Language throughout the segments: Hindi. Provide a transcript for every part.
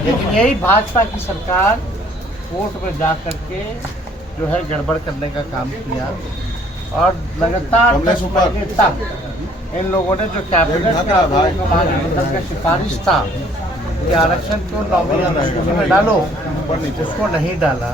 लेकिन यही भाजपा की सरकार कोर्ट में जा करके जो है गड़बड़ करने का काम किया और लगातार 10 महीने तक इन लोगों ने जो कैबिनेट का सिफारिश था कि आरक्षण को नौकरी में डालो उसको नहीं डाला।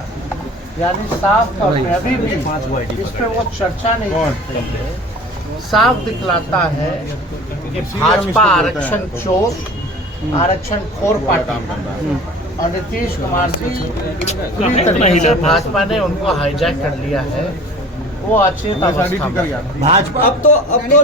यानी साफ तौर पे अभी भी इस पे वो चर्चा नहीं करते हैं। साफ दिखलाता है कि भाजपा आरक्षण चोर आरक्षण खोर पार्टी और नीतीश कुमार जी पूरी तरीके से भाजपा ने उनको हाईजैक कर लिया है। वो अच्छी अवस्था में भाजपा अब तो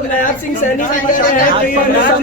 नया सिंह सैनी जी कह रहे हैं कि नया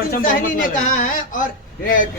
सिंह सैनी ने कहा है और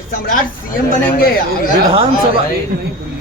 सम्राट सीएम बनेंगे। विधानसभा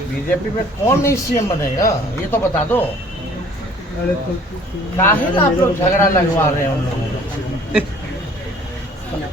बीजेपी में कौन नहीं सीएम बनेगा ये तो बता दो। काहे ना आप लोग झगड़ा लगवा रहे हैं उन लोगों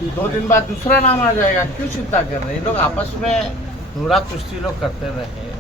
को। 2 दिन बाद दूसरा नाम आ जाएगा, क्यों चिंता कर रहे हैं? ये लोग आपस में नूरा कुश्ती लोग करते रहे।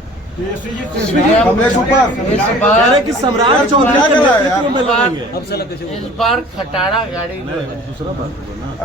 इस बार खटारा गाड़ी जो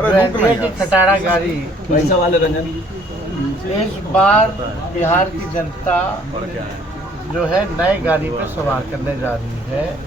है की खटारा गाड़ी इस बार बिहार की जनता जो है नए गाड़ी पे सवार करने जा रही है।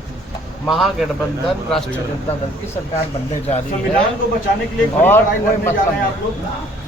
महागठबंधन राष्ट्रीय जनता दल की सरकार बनने जा रही है। संविधान को बचाने के लिए और लड़ाई कोई लड़ने जा रहे हैं मतलब आप लोग।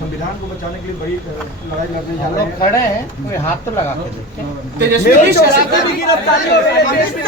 संविधान को बचाने के लिए बड़ी लड़ाई लड़ने जा हम रहे लोग हैं। खड़े हैं, कोई हाथ तो लगा के देखें।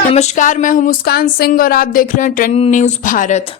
नमस्कार, मैं हूं मुस्कान सिंह और आप देख रहे हैं ट्रेंडिंग न्यूज भारत।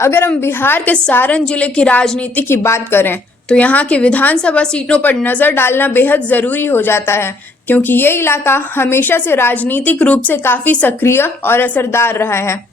अगर हम बिहार के सारण जिले की राजनीति की बात करें तो यहाँ की विधानसभा सीटों पर नजर डालना बेहद जरूरी हो जाता है, क्योंकि ये इलाका हमेशा से राजनीतिक रूप से काफी सक्रिय और असरदार रहा है।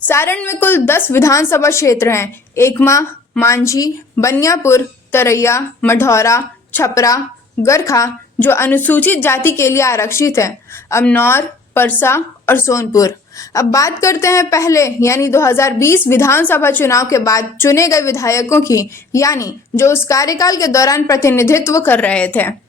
सारण में कुल 10 विधानसभा क्षेत्र हैं। एकमा, मांझी, बनियापुर, तरैया, मढ़ौरा, छपरा, गरखा जो अनुसूचित जाति के लिए आरक्षित है, अमनौर, परसा और सोनपुर। अब बात करते हैं पहले यानी 2020 विधानसभा चुनाव के बाद चुने गए विधायकों की, यानी जो उस कार्यकाल के दौरान प्रतिनिधित्व कर रहे थे।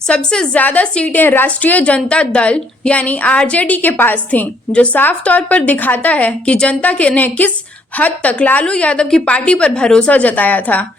सबसे ज्यादा सीटें राष्ट्रीय जनता दल यानी आरजेडी के पास थीं, जो साफ तौर पर दिखाता है कि जनता ने किस हद तक लालू यादव की पार्टी पर भरोसा जताया था।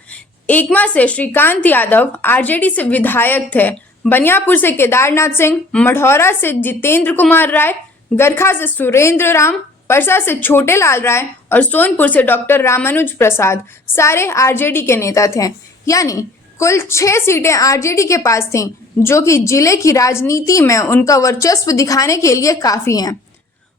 एकमा से श्रीकांत यादव आरजेडी से विधायक थे, बनियापुर से केदारनाथ सिंह, मढ़ौरा से जितेंद्र कुमार राय, गरखा से सुरेंद्र राम, परसा से छोटे लाल राय और सोनपुर से डॉक्टर रामानुज प्रसाद सारे आरजेडी के नेता थे। यानी कुल 6 सीटें आरजेडी के पास थीं, जो कि जिले की राजनीति में उनका वर्चस्व दिखाने के लिए काफी हैं।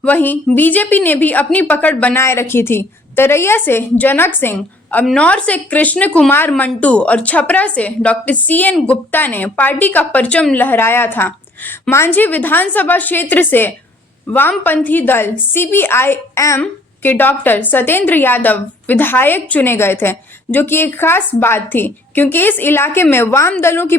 वहीं बीजेपी ने भी अपनी पकड़ बनाए रखी थी। तरैया से जनक सिंह, अमनौर से कृष्ण कुमार मंटू और छपरा से डॉक्टर CN गुप्ता ने पार्टी का परचम लहराया था। मांझी विधानसभा क्षेत्र से वामपंथी दल CPIM के डॉक्टर सत्येंद्र यादव विधायक चुने गए थे, जो कि एक खास बात थी, क्योंकि इस इलाके में वाम दलों की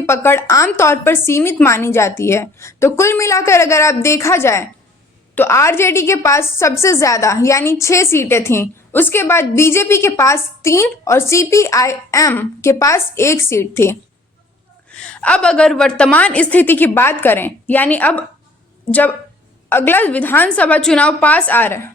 पकड़ आमतौर पर सीमित मानी जाती है। तो कुल मिलाकर अगर आप देखा जाए तो आरजेडी के पास सबसे ज्यादा यानी 6 सीटें थीं। उसके बाद बीजेपी के पास 3 और CPIM के पास 1 सीट थी। अब अगर वर्तमान स्थिति की बात करें, यानी अब जब अगला विधानसभा चुनाव पास आ रहा है,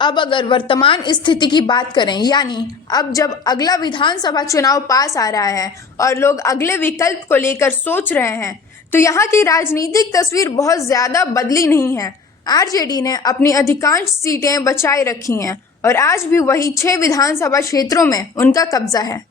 अब अगर वर्तमान स्थिति की बात करें यानी अब जब अगला विधानसभा चुनाव पास आ रहा है और लोग अगले विकल्प को लेकर सोच रहे हैं, तो यहाँ की राजनीतिक तस्वीर बहुत ज़्यादा बदली नहीं है। आरजेडी ने अपनी अधिकांश सीटें बचाए रखी हैं और आज भी वही 6 विधानसभा क्षेत्रों में उनका कब्जा है।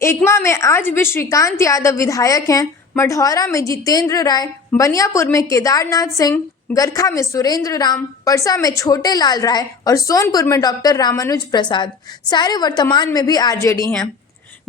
एकमा में आज भी श्रीकांत यादव विधायक हैं, मढ़ौरा में जितेंद्र राय, बनियापुर में केदारनाथ सिंह, गरखा में सुरेंद्र राम, परसा में छोटे लाल राय और सोनपुर में डॉक्टर रामानुज प्रसाद सारे वर्तमान में भी आरजेडी हैं।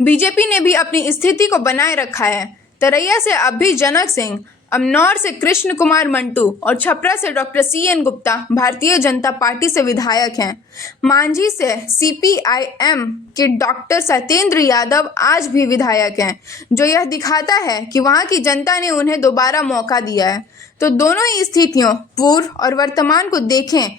बीजेपी ने भी अपनी स्थिति को बनाए रखा है। तरैया से अब भी जनक सिंह, अमनौर से कृष्ण कुमार मंटू और छपरा से doctor CN Gupta Bharatiya Janata party से विधायक हैं। मांझी से CPIM के डॉक्टर सत्येंद्र यादव आज भी विधायक हैं, जो यह दिखाता है कि वहां की जनता ने उन्हें दोबारा मौका दिया है। तो दोनों ही स्थितियों पूर्व और वर्तमान को देखें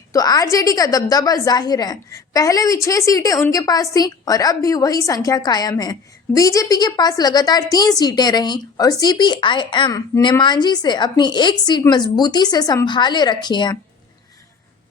तो आरजेडी का दबदबा जाहिर है। पहले भी 6 सीटें उनके पास थी और अब भी वही संख्या कायम है। बीजेपी के पास लगातार 3 सीटें रहीं और CPIM ने मांझी से अपनी 1 सीट मजबूती से संभाले रखी है।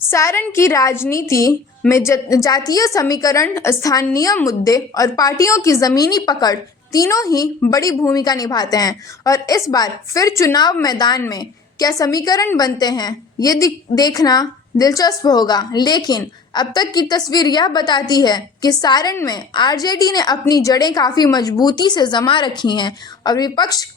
सारण की राजनीति में जातीय समीकरण, स्थानीय मुद्दे और पार्टियों की ज़मीनी पकड़ तीनों ही बड़ी भूमिका निभाते हैं। और इस बार फिर चुनाव मैदान में क्या समीकरण बनते हैं, ये देखना दिलचस्प होगा। लेकिन अब तक की तस्वीर यह बताती है कि सारण में आरजेडी ने अपनी जड़ें काफ़ी मजबूती से जमा रखी हैं और विपक्ष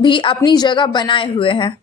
भी अपनी जगह बनाए हुए है।